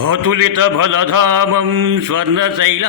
अतुलितफलधामं स्वर्णशैलावदेहं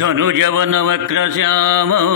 धनुजवनवक्रश्यामं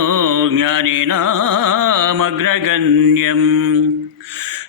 ज्ञानिनामग्रगण्यं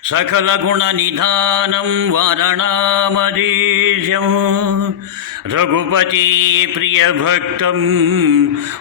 सकलगुणनिधानं वारणामधीशं रघुपतिप्रियभक्तं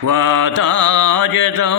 वातायतं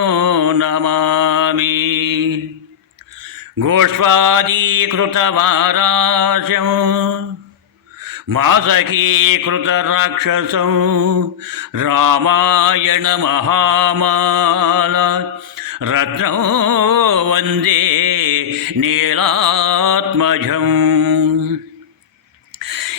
नमामि। गोष्पादीकृतवाराशं मासकीकृतराक्षसं रामायणमहामाला रत्नो वन्दे नीलात्मजम्।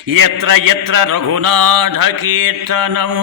यत्र यत्र रघुनाथकीर्तनं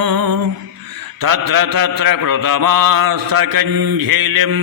तत्र तत्र कृतमास्तकञ्जलिं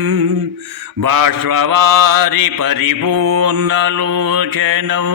बाष्पवारि परिपूर्णलोचनं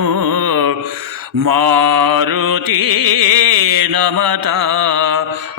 मारुति नमता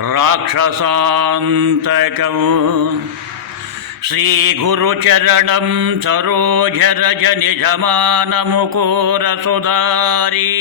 राक्षसान्तकम्। श्रीगुरुचरणं सरोजरजनिजमानमुकुरसुधारी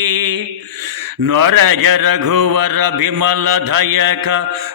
नरज रघुवर विमलधयक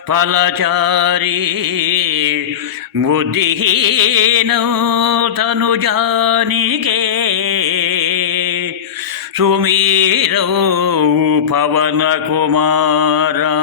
फलचारी बुद्धिहीनो तनुजानिके सुमीरो पवन कुमारा।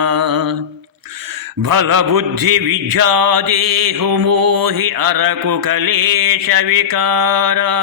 बलबुद्धि विद्या देहु मोहि अरकु कलेश विकारा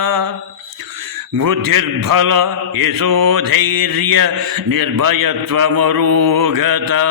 बुद्धिर्बल यशोधैर्य निर्भयत्वमरोगता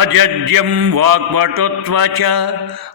अजड्यं वाक्पटुत्व च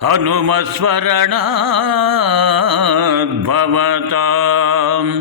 हनुमस्मरणात् भवताम्।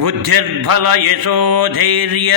बुद्धिर्बल यशोधैर्य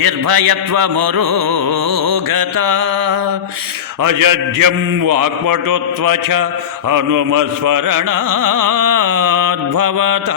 निर्भयत्वमरोगता अजड्यं वाक्पटुत्व च हनुमस्मरणात् भवताम्।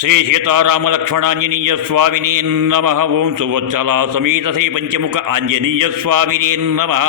श्री सीतारामलक्ष्मणाञ्जनेय स्वामिने नमः। ओं सुवत्सला समेत श्री पंचमुख आंजनेय स्वामिने नमः।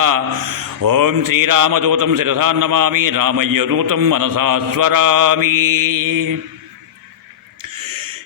ओं श्रीरामदूतं शिरसा नमामि रामय्य दूतं मनसा स्मरामि।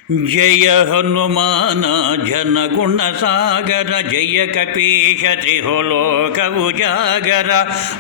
जय हनुमान जन गुण सागर जय कपीश त्रिलोक उजागर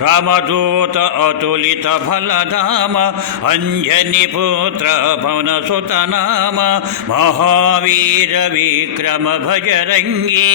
रामदूत अतुलित फलधाम अंजनी पुत्र पवन सुत नाम महावीर विक्रम भजरंगी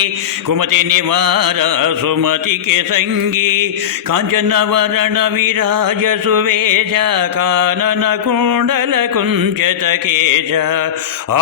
कुमति निवार सुमति के संगी कांचन वरण विराज सुवेश कानन कुंडल कुंचित केश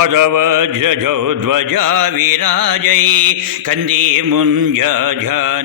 आदवज्रजौ ध्वजा विराजै कंदी मुंज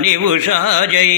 निभूषाजै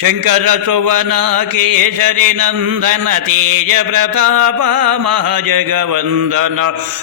शंकर सुवन केसरी नंदन तेज प्रताप महाजगवंदन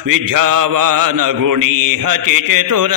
विद्यावान गुणी हति चतुर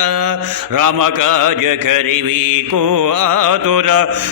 राम काज करिवी को आतुर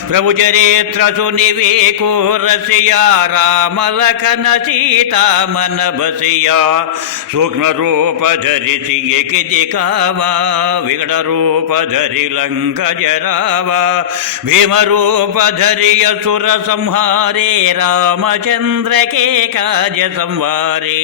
प्रभु चरित्र सुनिवे को रसिया राम लखन सीता मन बसिया सूक्ष्म रूप धरिसी एक दिखावा विकट रूप धरि लंक जरावा भीम रूप धरि असुर संहारे रामचंद्र के काज संवारे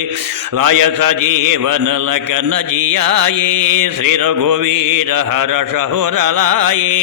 लाय सजीवन लखन जियाये श्री रघुवीर हर्ष हुर लाये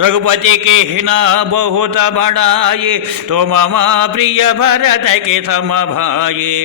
रघुपति के हिना बहुत बढ़ाये तो ममा प्रिय भरत के सम भाये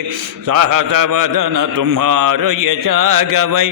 साहस वदन तुम्हारो यशा गवै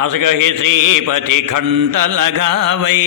असगहि श्रीपति कंठ लगावै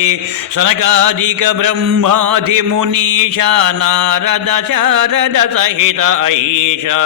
सनकादिक ब्रह्मादि मुनीशा नारद शारद सहित ऐशा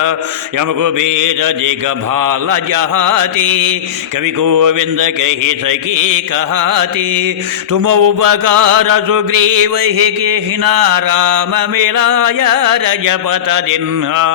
यम कुबेर दिग्भाल जहाती कवि गोविंद कहि सकी कहाती तुम उपकार सुग्रीव किना राम मिलाया रजपत दिन्हा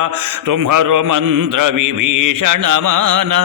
तुम्हारो मंत्र विभीषण माना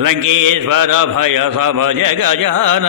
लंकेश्वर भय सब जगजान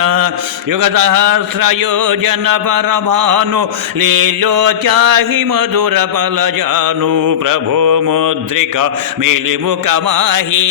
युग सहस्र योजन पर भानु लीलोचाहि मधुर फल जानु प्रभो मुद्रिका मिली मुख माही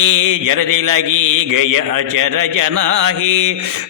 जरदि लगी गय अचर जनाही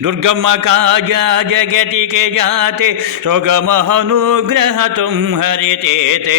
दुर्गम काज जगति के जाते सुगम अनुग्रह तुम्हारे ते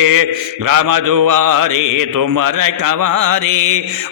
राम दुआरे तुम रखवारे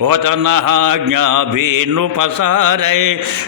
होत नहाज्ञा बीनु पसारे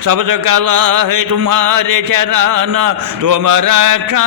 शब्द कला है तुम्हारे चराना तुम रक्षा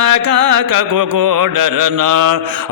को डरना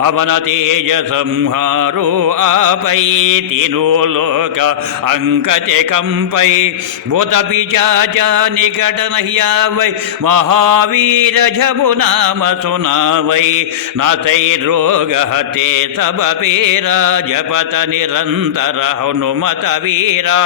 अवन तेज संहारो आपै तीनों लोक अंकते कंपै भूत पिशाचा निकट नहीं आवै महावीर जबु नाम सुनावै नाथै रोग हते सब पीरा जपत निरंतर हनुमत वीरा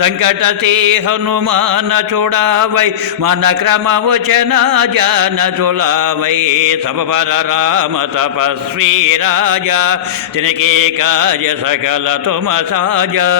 संकट से हनुमान छुड़ावै मन क्रम वचन जान सुलावै सब पर राम तपस्वी राजा तिनके काज सकल तुम साजा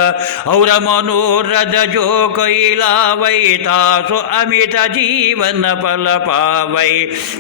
और मनोरथ जो कोई लावै तासु अमित जीवन फल पावै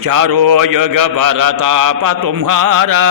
चारों युग परताप तुम्हारा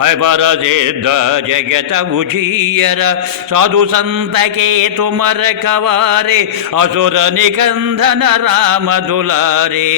है पर सिद्ध जगत बुझियर साधु संत के तुम रखवारे असुर निकंदन राम दुलारे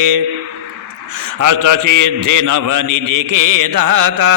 अष्टसिद्धि नवनिधि के दाता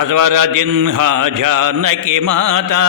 अस्वर जिन्हा जानकी माता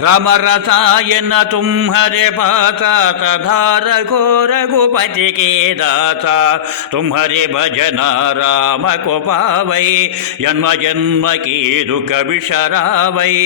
राम रसायन तुम्हारे पासा सधार घोर रघुपति के दाता तुम्हारे भजन राम को पावै जन्म जन्म की दुख बिसरावै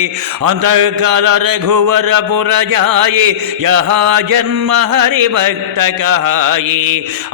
अंतकाल रघुवर पुर जाये यहाँ जन्म हरि भक्त कहाये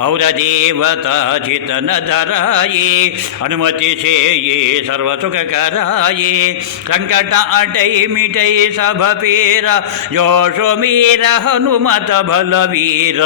और देवता चित न धराये अनुमति से ये सर्व सुख कराये संकट अटै मिटै सब पीरा जो सुमीर हनुमत बलवीर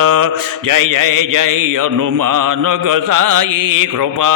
जय जय जय हनुमान गोसाई कृपा